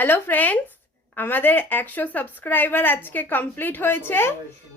Hello friends, আমাদের 100 subscriber আজকে complete হয়েছে।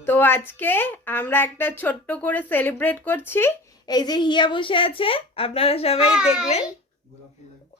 তো আজকে আমরা একটা ছোট্ট করে সেলিব্রেট করছি। এই যে হিয়া বসে আছে, আপনারা সবাই দেখবেন।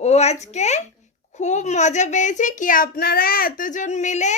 ও আজকে খুব মজা পেয়েছে কি আপনারা এতজন মিলে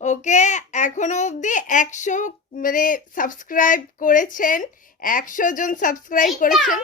ওকে এখনো অবধি 100 মানে সাবস্ক্রাইব করেছেন, 100 জন সাবস্ক্রাইব করেছেন।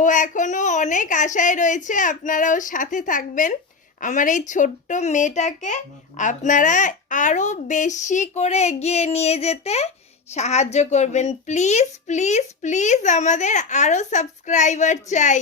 ও এখনো অনেক আশায় রয়েছে আপনারাও সাথে থাকবেন। আমার এই ছোট্ট মেয়েটাকে আপনারা আরো বেশি করে এগিয়ে নিয়ে যেতে সাহায্য করবেন। প্লিজ প্লিজ প্লিজ আমাদের আরো সাবস্ক্রাইবার চাই,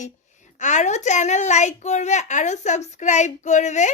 আরো চ্যানেল লাইক করবে, আরো সাবস্ক্রাইব করবে।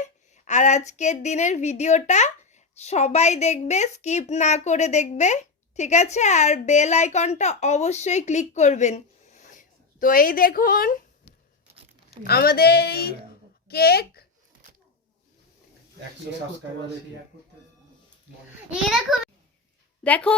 আর আজকের দিনের ভিডিওটা সবাই দেখবে, স্কিপ না করে দেখবে, ঠিক আছে? আর বেল আইকনটা অবশ্যই ক্লিক করবেন। তো এই দেখুন আমাদের কেক, দেখো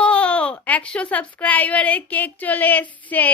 100 সাবস্ক্রাইবারের কেক চলে এসছে।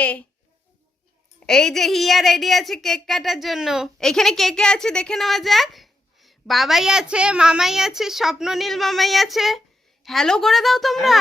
এই যে হিয়া রেডি আছে কেক কাটার জন্য। এখানে কে কে আছে দেখে নেওয়া যাক। বাবাই আছে, মামাই আছে, স্বপ্ননীল মামাই আছে। হ্যালো করে দাও তোমরা।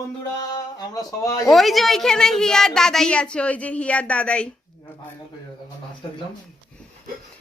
বন্ধুরা, আমরা সবাই ওই যে ওইখানে হিয়ার দাদাই আছে, ওই যে হিয়ার দাদাই।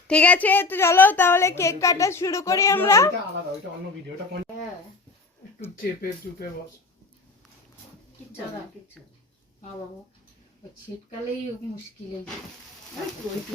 ঠিক আছে, তো চলো তাহলে কেক কাটা শুরু করি আমরা।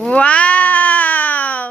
ওয়াও,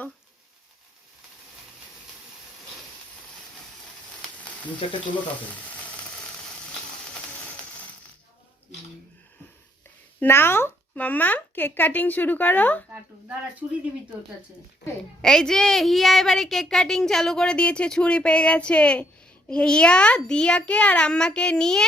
নাও মাম্মা কেক কাটিং শুরু করো। এই যে হিয়া এবারে কেক কাটিং চালু করে দিয়েছে, ছুরি পেয়ে গেছে। হিয়া দিয়াকে আর আম্মাকে নিয়ে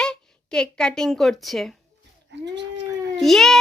কেক কাটিং করছে। ইয়ে,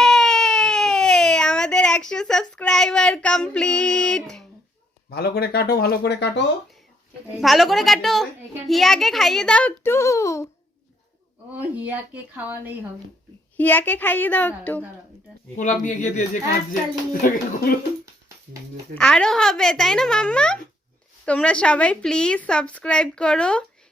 আমাদের 100 সাবস্ক্রাইবার কমপ্লিট। ভালো করে কাটো, ভালো করে কাটো, ভালো করে কাটো। হিয়াকে খাইয়ে দাও একটু। ও হিয়াকে খাওয়ালেই হবে। হিয়াকে খাইয়ে দাও একটু। গোলাপ নিয়ে গিয়ে দিয়ে যে কাঁদছে। আরো হবে তাই না মাম্মা? তোমরা সবাই প্লিজ সাবস্ক্রাইব করো,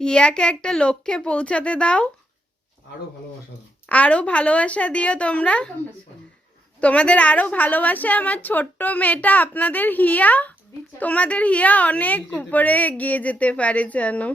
হিয়াকে একটা লক্ষ্যে পৌঁছাতে দাও। আরো ভালোবাসা দাও, আরো ভালোবাসা দিও তোমরা। তোমাদের আরো ভালোবাসা আমার ছোট্ট মেয়েটা, আপনাদের হিয়া, তোমাদের হিয়া অনেক উপরে এগিয়ে যেতে পারে জানো।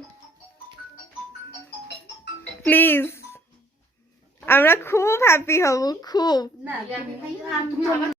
প্লিজ, আমরা খুব হ্যাপি হব, খুব।